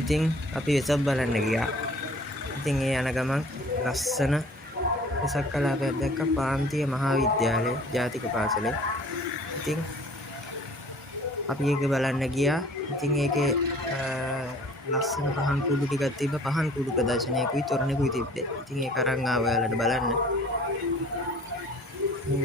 ඉතින් අපි වෙසක් බලන්න ගියා. ඉතින් ඒ යන ගමන් ලස්සන වෙසක් කලාපයක් දැක්කා පාන්තිය මහාවිද්‍යාලය ජාතික පාසලේ. ඉතින් අපි ඒක බලන්න ගියා. ඉතින් ඒකේ ලස්සන පහන් කුඩු ටිකක් තිබ්බ පහන් කුඩු ප්‍රදර්ශනයකුයි තොරණකුයි තිබ්බේ. ඉතින් ඒක අරන් ආවා ඔයාලට බලන්න.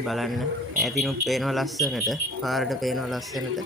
බලන්න ඈතිනුත් පේනවා ලස්සනට පාරට පේනවා ලස්සනට.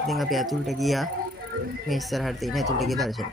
ඉතින් අපි ඇතුළට ගියා. මේ ඉස්සරහට තියෙන ඇතුළට ගිය දර්ශන.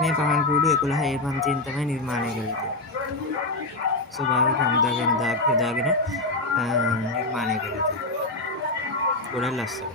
මේ පහන් කුඩු 11 පන්තියෙන් තමයි නිර්මාණය කරලා තියෙන්නේ. ස්වභාවික අමුද්‍රව්‍යන දාගෙන නිර්මාණය කරලා තියෙන්නේ. ගොඩක් ලස්සනයි.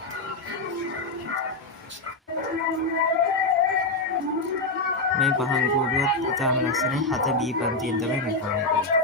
මේ පහන් කුඩුවත් ඉතාම ලස්සනයි. 7B පන්තියෙන් තමයි නිර්මාණය කරලා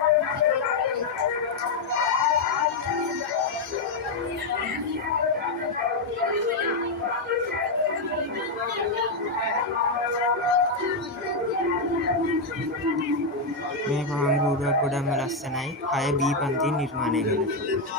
මේ පහන් කුඩුවක් ගොඩක්ම ලස්සනයි. 6B පන්තියෙන් නිර්මාණය කරලා තියෙනවා.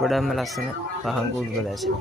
ගොඩක්ම ලස්සන පහන් කුඩු ප්‍රදර්ශනය.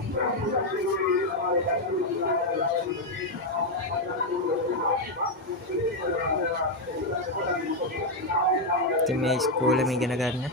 ඉතින් මේ ඉස්කෝලේම ඉගෙන ගන්න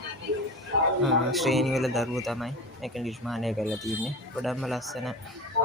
ශ්‍රේණි වල දරුවෝ තමයි මේක නිර්මාණය කරලා තියෙන්නේ. ගොඩක්ම ලස්සන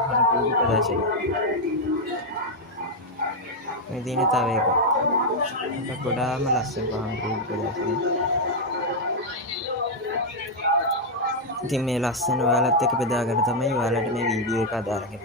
පහන් කුඩු ප්‍රදර්ශනය. මේ දිනේ තව එකක්. ඒක ගොඩාම ලස්සන පහන් කුඩු ප්‍රදර්ශනය. ඉතින් මේ ලස්සන ඔයාලත් එක්ක බෙදාගෙන තමයි ඔයාලට මේ වීඩියෝ එක අදාරගෙන.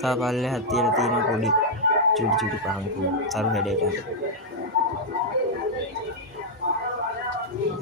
තව පල්ලෙහාත් තියලා තියෙන පොඩි චුටි පහන් කුඩු තරු හැඩයට.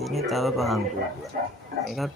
ඉතින් තව පහන් කුඩු. එකක්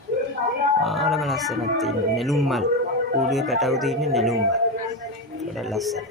ආරම ලස්සනක් තියෙන නෙළුම් මල්. කුඩුවේ පැටව තියෙන්නේ නෙළුම් මල්. ගොඩක් ලස්සනයි.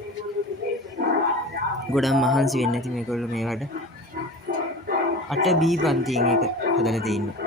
ගොඩක් මහන්සි වෙන්නේ නැති මේගොල්ලෝ මේවට 8B පන්තියෙන් එක හදලා තියෙන්නේ.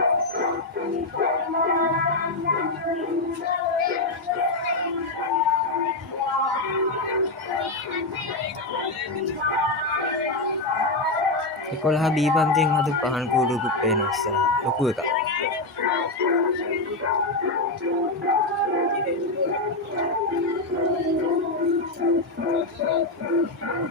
එකොළහ B පන්තියෙන් හදපු පහන් කුඩුවකුත් පේනවා ඉස්සරහ. ලොකු එකක්.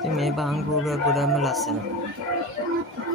ඉතින් මේ පහන් කුඩුවක් ගොඩක්ම ලස්සනයි.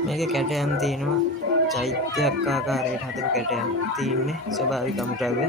මේකේ කැටයම් තියෙනවා. චෛත්‍යයක් ආකාරයට හදපු කැටයම් තියෙන්නේ. ස්වභාවික අමුද්‍රව්‍ය.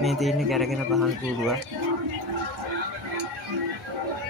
මේ තියෙන්නේ කැරගෙන පහන් කුඩුවක්.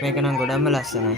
මේක නම් ගොඩක්ම ලස්සනයි.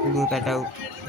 කුඩුව පැටව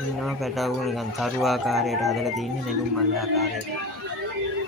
ඉන්නවා. පැටව නිකන් තරු ආකාරයට හදලා තියෙන්නේ නෙළුම් මල් ආකාරයට.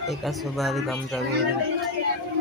ඒක ස්වභාවික අමුද්‍රව්‍ය වලින්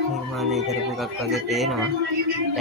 නිර්මාණය කරපු එකක් වගේ පේනවා.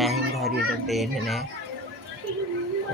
ඈහින්ද හරියට පේන්නේ නැහැ.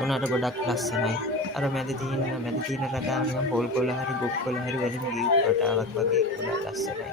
උනාට ගොඩක් ලස්සනයි. අර මැද තියෙන රටාව නිකන් පොල් කොළ හරි ගොක් කොළ හරි වලින් ගියු රටාවක් වගේ ගොඩක් ලස්සනයි.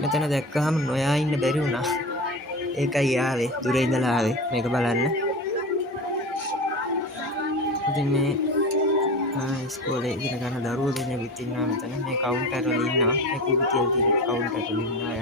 මෙතන දැක්කහම නොයා ඉන්න බැරි වුණා. ඒකයි ආවේ දුරේ ඉඳලා ආවේ මේක බලන්න. ඉතින් මේ ඉස්කෝලේ ඉගෙන ගන්න දරුවෝ දෙනෙක් ඉන්නවා මෙතන. මේ කවුන්ටර් වල ඉන්නවා. මේ කුඩු තියලා තියෙන කවුන්ටර් වල ඉන්නවා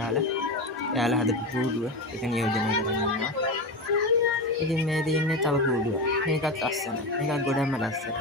යාලා හදපු කුඩුව ඒක නියෝජනය කරගෙන ඉන්නවා. ඉතින් මේ තියෙන්නේ තව කුඩුවක්. මේකත් ලස්සනයි. මේකත් ගොඩක්ම ලස්සනයි.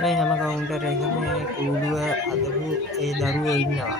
මේ හැම කවුන්ටර් එකකම මේ කුඩුව හදපු ඒ දරුවෝ ඉන්නවා.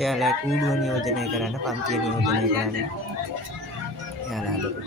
එයාලා කුඩුව නියෝජනය කරන්න, පන්තිය නියෝජනය කරන්න. එයාලා හදපු.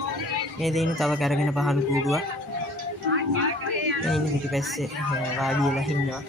මේ තියෙන තව කරගෙන පහන් කුඩුවක්. මේ ඉන්නේ පිටිපස්සේ වාඩි වෙලා ඉන්නවා.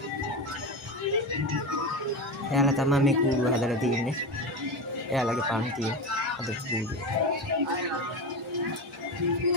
එයාලා තමයි මේ කුඩුව හදලා තියෙන්නේ. එයාලගේ පන්තිය හදපු කුඩුව.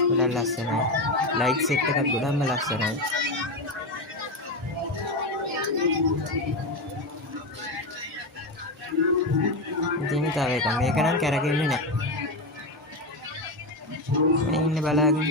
ගොඩක් ලස්සනයි. ලයිට් සෙට් එකක් ගොඩක්ම ලස්සනයි. ඉතින් තව එකක්. මේක නම් කරගෙන්නේ නැහැ. මේ ඉන්නේ බලාගෙන.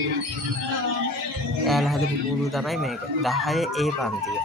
එයාලා හදපු කුඩුව තමයි මේක. 10A පන්තිය.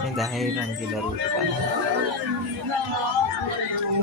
මේ 10A පන්තිය දරුවෝ ටික.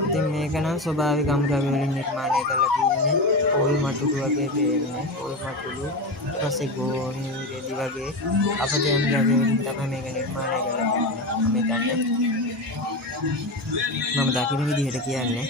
ඉතින් මේක නම් ස්වභාවික අමුද්‍රව්‍ය වලින් නිර්මාණය කරලා තියෙන්නේ. පොල් මටුළු වගේ පේන්නේ. පොල් මටුළු ඊට පස්සේ ගෝනි රෙදි වගේ අපතේ ද්‍රව්‍ය වලින් තමයි මේක නිර්මාණය කරලා තියෙන්නේ. මම හිතන්නේ මම දකින විදිහට කියන්නේ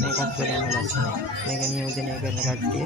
මේකත් වෙනම ලක්ෂණයි. මේක නියෝජනය කරන කට්ටිය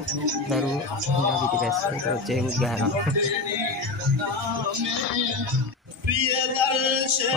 දරුවෝ ඉන්න පිටිපස්සේ ප්‍රොජෙක්ට් ගහනවා.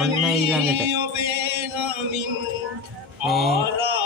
ඔන්න ඊළඟට මේ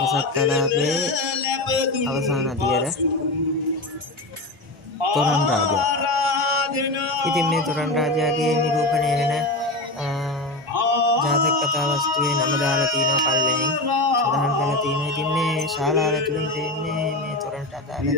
වෙසක් කලාපයේ අවසාන අදියර තොරන් රාජා. ඉතින් මේ තොරන් රාජාගේ නිරූපණය වෙන ජාතක කතා වස්තුවේ නම දාලා තියෙනවා පල්ලෙහින් සඳහන් කරලා තියෙනවා. ඉතින් මේ ශාලාව ඇතුළෙන් තියෙන්නේ මේ තොරන්ට අදාළ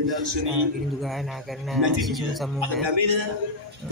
බිරිඳු ගායනා කරන සිසුන් සමූහය.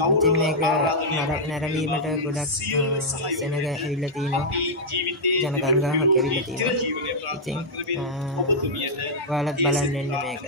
ඉතින් මේක නැරඹීමට ගොඩක් සෙනග ඇවිල්ලා තියෙනවා. ජනගංගාවක් ඇවිල්ලා තියෙනවා. ඉතින් ඔයාලත් බලන්න එන්න මේක.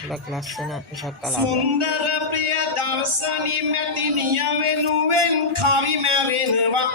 ගොඩක් ලස්සන වෙසක් කලාපයක්. සුන්දර ප්‍රිය දර්ශනී මැතිනිය වෙනුවෙන් කවි මැවෙනවා.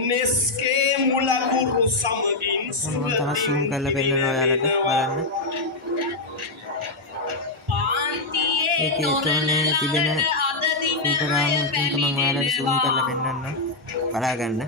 NSK මුලකුරු සමගින් මම තවත් zoom කරලා පෙන්නනවා ඔයාලට බලන්න. ඒකේ තොරණේ තිබෙන රූපරාමයකින් මම ඔයාලට zoom කරලා පෙන්නන්නම්. බලා ගන්න.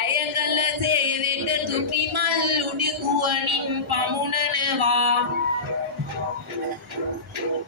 ඇයකල සේවෙට තුටි මල් උඩි කුවණින් පමුණනවා.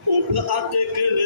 ඔබ අදකල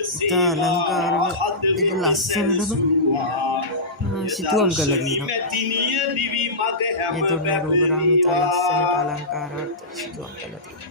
අලංකාරව ඒක ලස්සනටම සිතුවම් කරලා තියෙනවා. මැතිනිය දිවි මග හැම ඒ තොරණ රූපරාමය ලස්සනට අලංකාරවත් සිතුවම් කරලා තියෙනවා.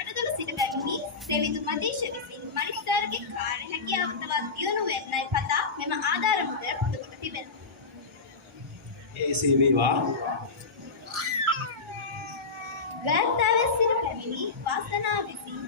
යටතොල සිට පැමිණි සෙවිඳු මදේශ විසින් මරිස්තරගේ කාර්ය හැකියාව තවත් දියුණු වෙන්නයි පතා මෙම ආධාර මුද්‍ර පුද කොට තිබෙනවා. එසේ වේවා. වැත්තාවේ සිට පැමිණි වාසනා විසින්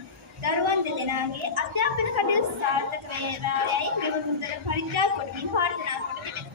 දරුවන් දෙදෙනාගේ අධ්‍යාපන කටයුතු සාර්ථක වේවායයි මෙම මුද්‍ර පරිත්‍යාග කොටමින් ප්‍රාර්ථනා කොට තිබෙනවා.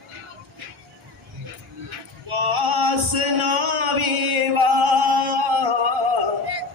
වාසනා වේවා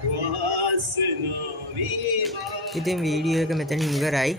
වාසනා වේවා. ඉතින් වීඩියෝ එක මෙතනින් ඉවරයි.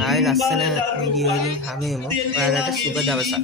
ආයෙ ලස්සන වීඩියෝ එකකින් හමු වෙමු. ඔයාලට සුබ දවසක්.